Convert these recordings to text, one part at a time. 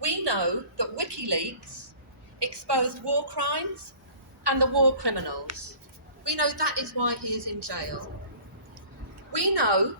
We know that WikiLeaks exposed war crimes and the war criminals. We know that is why he is in jail. We know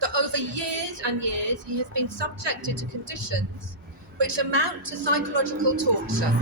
that over years and years he has been subjected to conditions which amount to psychological torture.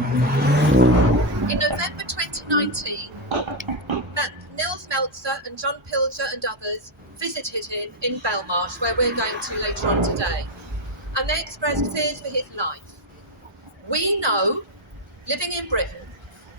In November 2019, Nils Meltzer and John Pilger and others visited him in Belmarsh, where we're going to later on today, and they expressed fears for his life. We know, living in Britain,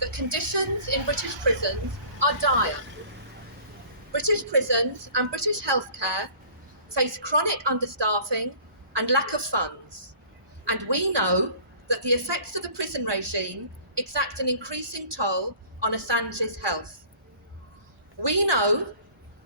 that conditions in British prisons are dire. British prisons and British healthcare face chronic understaffing and lack of funds. And we know that the effects of the prison regime exact an increasing toll on Assange's health. We know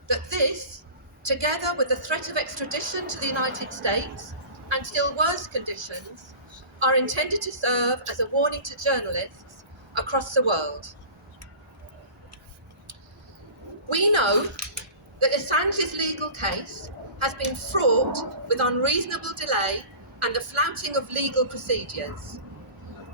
that this, together with the threat of extradition to the United States and still worse conditions, are intended to serve as a warning to journalists across the world. We know that Assange's legal case has been fraught with unreasonable delay and the flouting of legal procedures.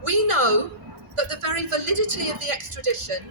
We know that the very validity of the extradition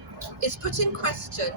is put in question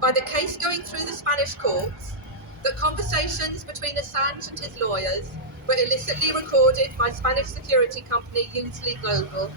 by the case going through the Spanish courts, that conversations between Assange and his lawyers were illicitly recorded by Spanish security company Usley Global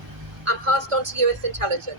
and passed on to US intelligence.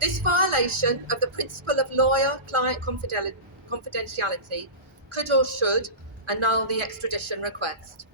This violation of the principle of lawyer-client confidentiality could or should annul the extradition request.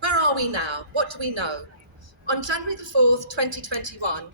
Where are we now? What do we know? On January the 4th, 2021,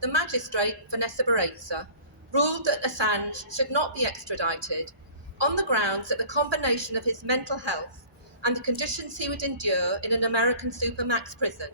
the magistrate, Vanessa Barreza, ruled that Assange should not be extradited on the grounds that the combination of his mental health and the conditions he would endure in an American supermax prison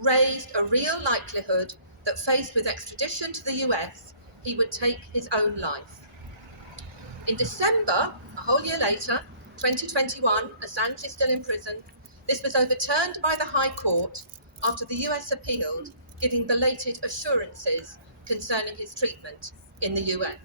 raised a real likelihood that faced with extradition to the US, he would take his own life. In December, a whole year later, 2021, Assange is still in prison. This was overturned by the High Court after the US appealed, giving belated assurances concerning his treatment in the US.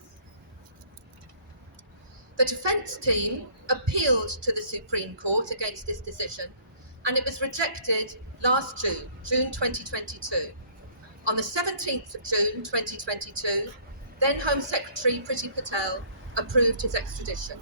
The defence team appealed to the Supreme Court against this decision, and it was rejected last June 2022. On the 17th of June 2022, then Home Secretary Priti Patel approved his extradition.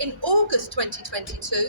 In August 2022,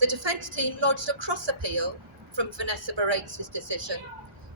the defence team lodged a cross-appeal from Vanessa Barreza's decision,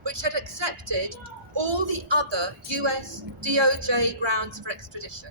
which had accepted all the other US DOJ grounds for extradition.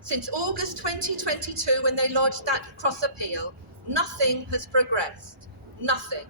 Since August 2022, when they lodged that cross-appeal, nothing has progressed. Nothing.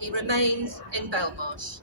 He remains in Belmarsh.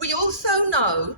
We also know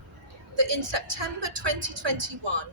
that in September 2021,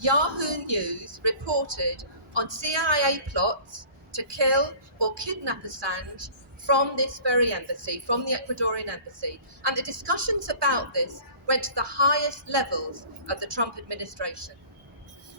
Yahoo News reported on CIA plots to kill or kidnap Assange from this very embassy, from the Ecuadorian Embassy. And the discussions about this went to the highest levels of the Trump administration.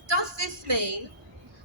Does this mean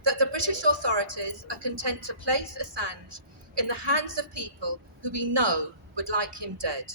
that the British authorities are content to place Assange in the hands of people who we know would like him dead?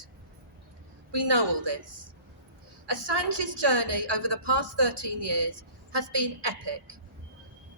We know all this. Assange's journey over the past 13 years has been epic.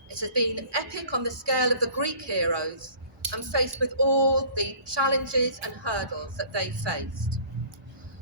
It has been epic on the scale of the Greek heroes and faced with all the challenges and hurdles that they faced.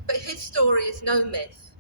But his story is no myth.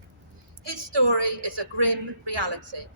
His story is a grim reality,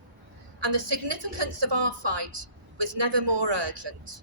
and the significance of our fight was never more urgent.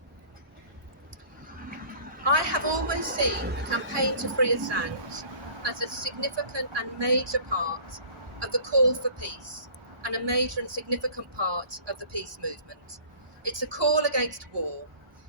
I have always seen the campaign to free Assange as a significant and major part of the call for peace, and a major and significant part of the peace movement. It's a call against war.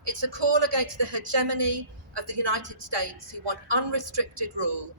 It's a call against the hegemony of the United States, who want unrestricted rule,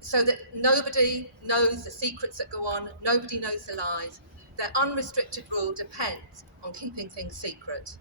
so that nobody knows the secrets that go on, nobody knows the lies. Their unrestricted rule depends on keeping things secret.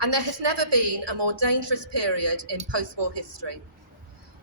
And there has never been a more dangerous period in post-war history.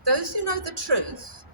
Those who know the truth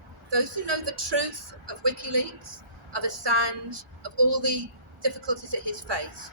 of WikiLeaks, of Assange, of all the difficulties that he's faced,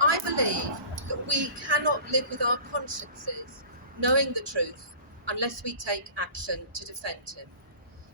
I believe that we cannot live with our consciences knowing the truth unless we take action to defend him.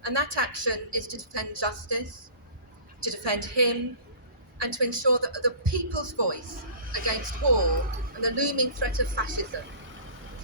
And that action is to defend justice, to defend him, and to ensure that the people's voice against war and the looming threat of fascism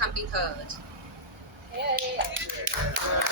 can be heard. Yay.